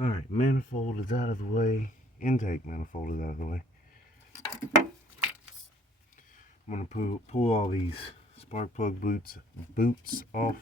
Alright, manifold is out of the way. Intake manifold is out of the way. I'm going to pull all these spark plug boots off.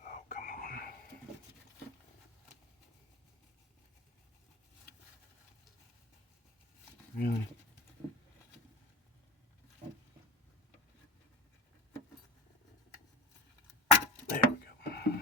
Oh, come on. Really? There we go.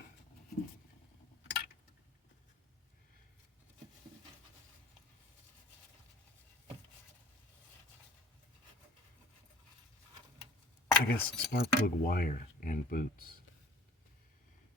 I guess spark plug wire and boots.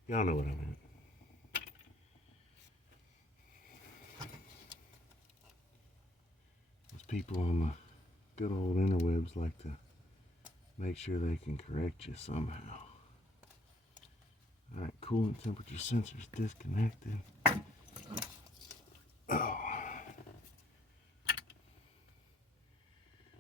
Y'all know what I meant. Those people on the good old interwebs like to make sure they can correct you somehow. Alright, coolant temperature sensors disconnected. Oh.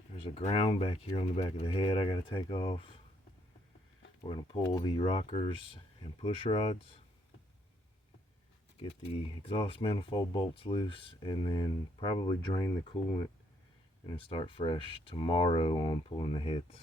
There's a ground back here on the back of the head I gotta take off. We're gonna pull the rockers and push rods, get the exhaust manifold bolts loose, and then probably drain the coolant and then start fresh tomorrow on pulling the heads.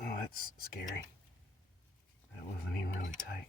Oh, that's scary. That wasn't even really tight.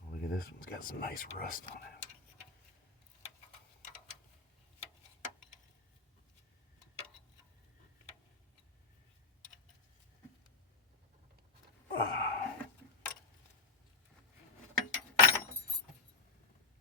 Oh, look at this one's got some nice rust on it.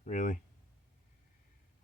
Really?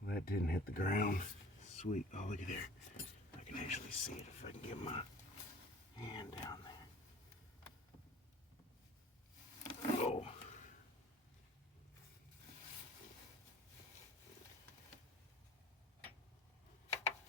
Well, that didn't hit the ground. Sweet. Oh, look at there. I can actually see it if I can get my hand down there. Oh.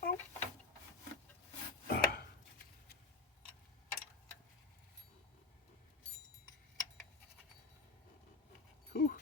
Oh. Whew.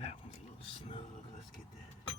That one's a little snug. Let's get that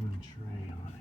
one tray on it.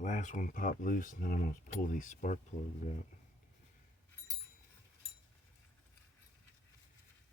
Last one pop loose, and then I'm going to pull these spark plugs out.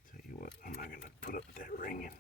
Tell you what, I'm not going to put up that ring in.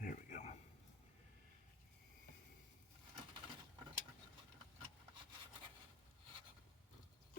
There we go.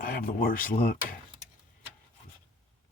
I have the worst luck with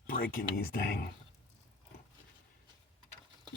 breaking these dang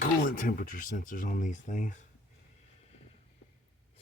coolant temperature sensors on these things.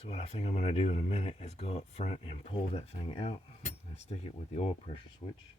So what I think I'm going to do in a minute is go up front and pull that thing out and stick it with the oil pressure switch,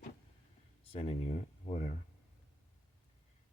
sending unit, whatever,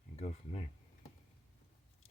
and go from there.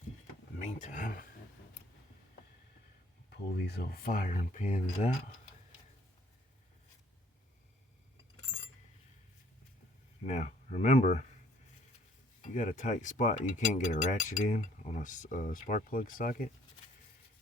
In the meantime, pull these old firing pins out. Now, remember, you got a tight spot you can't get a ratchet in on a spark plug socket.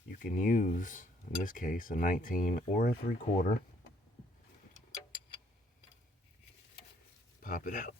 You can use, in this case, a 19 or a 3/4. Pop it out.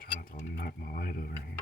Try not to knock my light over here.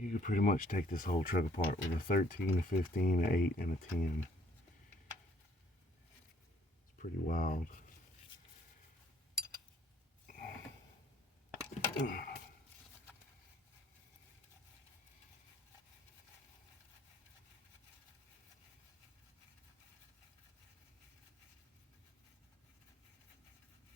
You could pretty much take this whole truck apart with a 13, a 15, an 8, and a 10. It's pretty wild.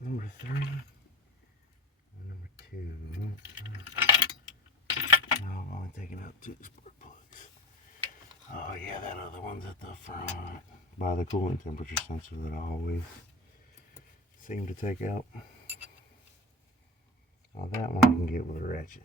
Number 3 or number 2? No, I've only taken out 2 spark plugs. Oh yeah, that other one's at the front by the coolant temperature sensor that I always seem to take out. Oh, that one I can get with a ratchet.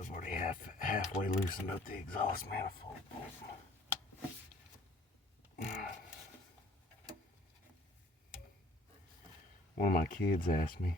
I've already halfway loosened up the exhaust manifold. One of my kids asked me,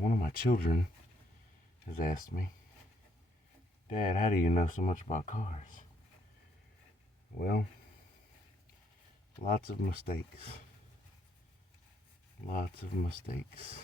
one of my children has asked me, Dad, how do you know so much about cars? Well, lots of mistakes. Lots of mistakes.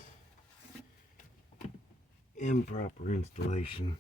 Improper installation.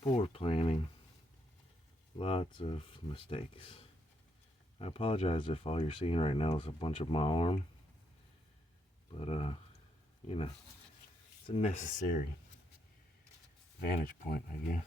Poor planning. Lots of mistakes. I apologize if all you're seeing right now is a bunch of my arm. But, you know, it's a necessary vantage point, I guess.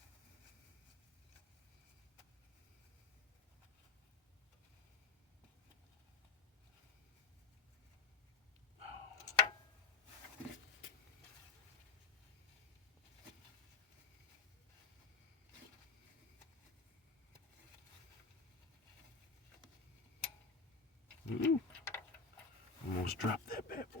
Almost dropped that bad boy.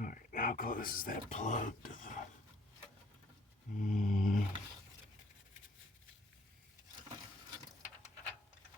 Alright, now how close is that plug to the...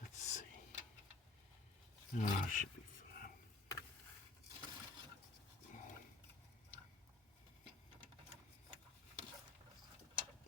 Let's see. Oh, it should be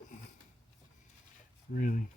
fine. Really?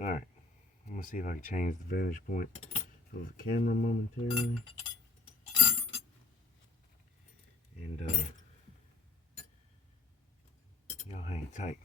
Alright, I'm gonna see if I can change the vantage point of the camera momentarily. And y'all hang tight.